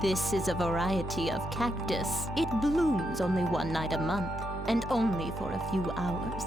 This is a variety of cactus. It blooms only one night a month, and only for a few hours.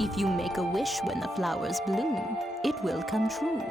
If you make a wish when the flowers bloom, it will come true.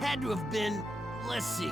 Had to have been, let's see,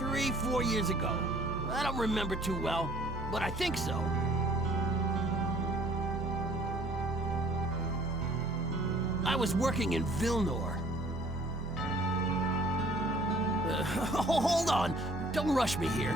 3-4 years ago. I don't remember too well, but I think so. I was working in Vilnor. Hold on, don't rush me here.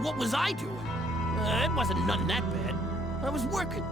What was I doing? It wasn't nothing that bad. I was working,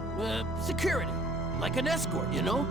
security, like an escort, you know?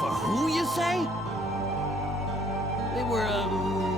For who, you say? They were,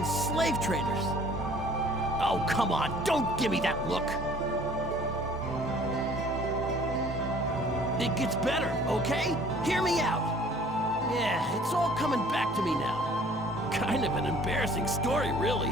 slave traders. Oh, come on, don't give me that look. It gets better, okay? Hear me out. Yeah, it's all coming back to me now. Kind of an embarrassing story, really.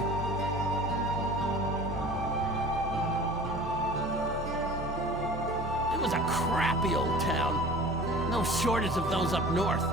It was a crappy old town. No shortage of those up north.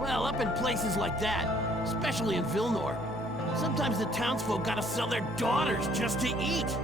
Well, up in places like that, especially in Vilnor, sometimes the townsfolk gotta sell their daughters just to eat.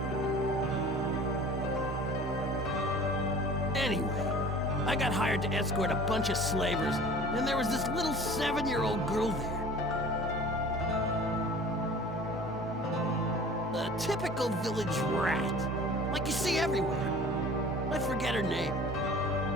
Anyway, I got hired to escort a bunch of slavers, and there was this little 7-year-old girl there. A typical village rat, like you see everywhere. I forget her name.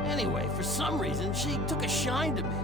Anyway, for some reason, she took a shine to me.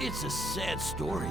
It's a sad story.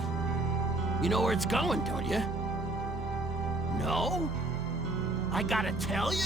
You know where it's going, don't you? No? I gotta tell you?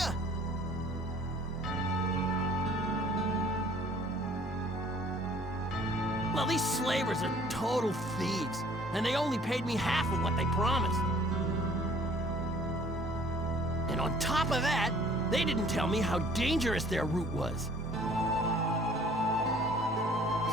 Well, these slavers are total thieves, and they only paid me half of what they promised. And on top of that, they didn't tell me how dangerous their route was.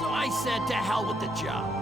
So I said to hell with the job.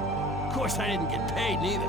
Of course, I didn't get paid neither.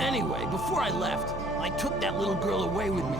Anyway, before I left, I took that little girl away with me.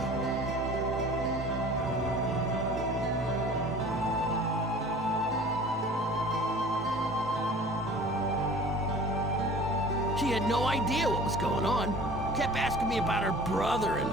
She had no idea what was going on. Kept asking me about her brother, and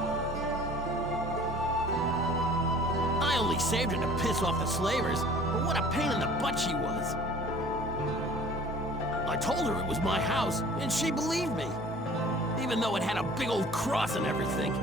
I only saved her to piss off the slavers, but what a pain in the butt she was. I told her it was my house, and she believed me, even though it had a big old cross and everything.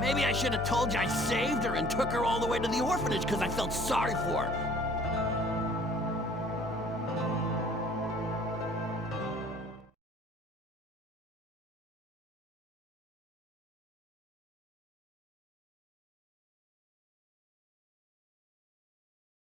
Maybe I should have told you I saved her and took her all the way to the orphanage because I felt sorry for her.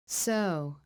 So,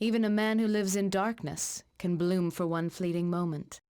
even a man who lives in darkness can bloom for one fleeting moment.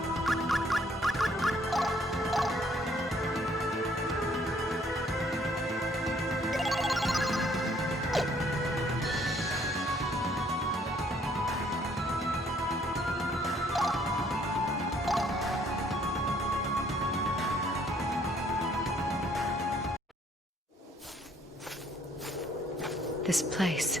This place.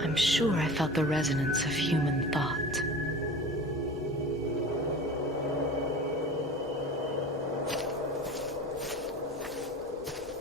I'm sure I felt the resonance of human thought.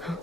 Huh?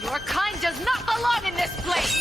Your kind does not belong in this place!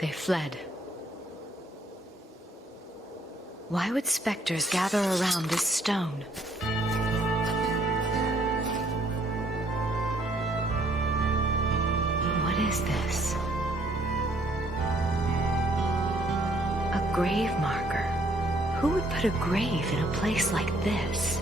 They fled. Why would specters gather around this stone? What is this? A grave marker. Who would put a grave in a place like this?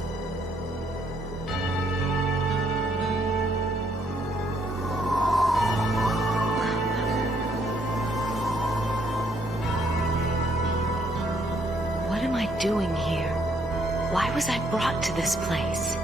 What am I doing here? Why was I brought to this place?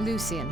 Lucian,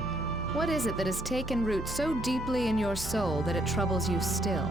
what is it that has taken root so deeply in your soul that it troubles you still?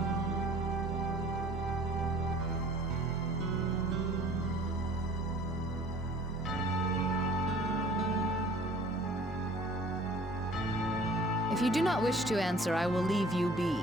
If you do not wish to answer, I will leave you be.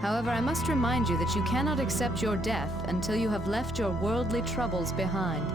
However, I must remind you that you cannot accept your death until you have left your worldly troubles behind.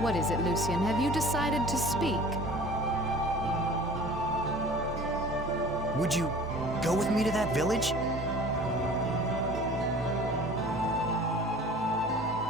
What is it, Lucian? Have you decided to speak? Would you go with me to that village?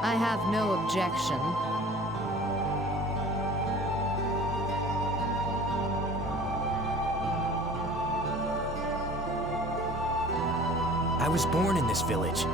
I have no objection. I was born in this village.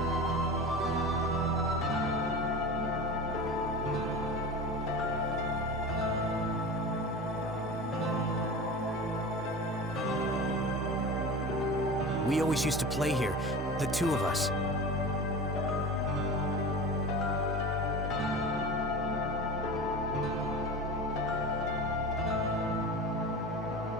We always used to play here, the two of us.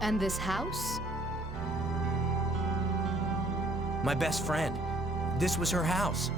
And this house? My best friend. This was her house.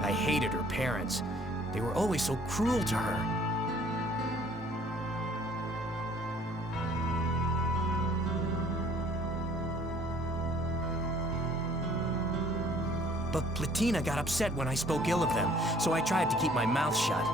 I hated her parents. They were always so cruel to her. But Platina got upset when I spoke ill of them, so I tried to keep my mouth shut.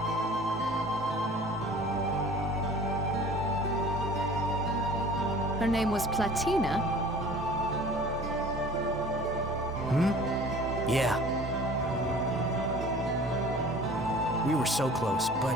Her name was Platina? Yeah. We were so close, but...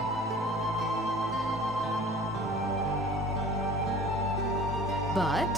But?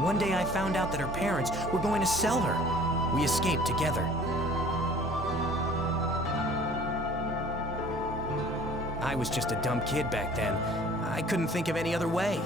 One day I found out that her parents were going to sell her. We escaped together. I was just a dumb kid back then. I couldn't think of any other way.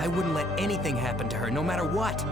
I wouldn't let anything happen to her, no matter what.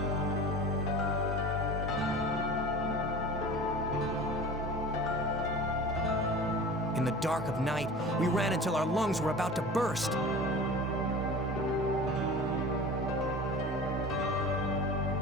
In the dark of night, we ran until our lungs were about to burst.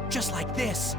Just like this.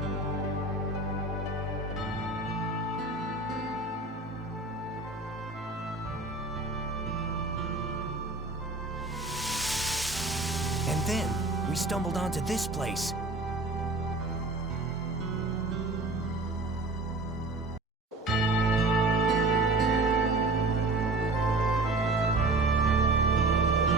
And then, we stumbled onto this place.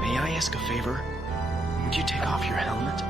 May I ask a favor? Would you take off your helmet?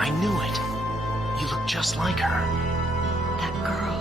I knew it. You look just like her. That girl.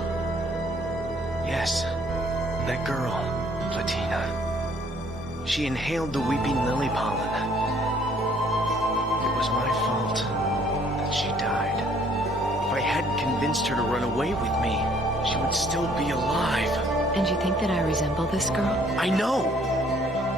Yes, that girl, Platina. She inhaled the weeping lily pollen. It was my fault that she died. If I hadn't convinced her to run away with me, she would still be alive. And you think that I resemble this girl? I know!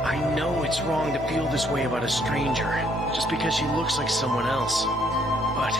I know it's wrong to feel this way about a stranger, just because she looks like someone else. But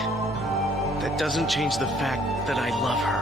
that doesn't change the fact that I love her.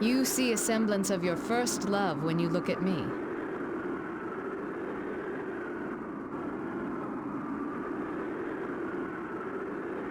You see a semblance of your first love when you look at me.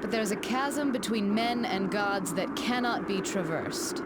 But there's a chasm between men and gods that cannot be traversed.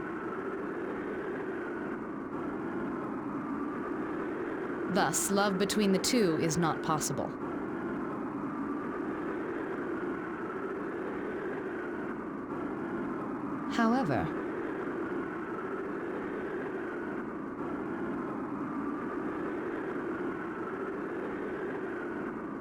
Thus, love between the two is not possible. However,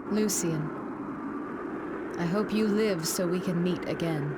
Lucian, I hope you live so we can meet again.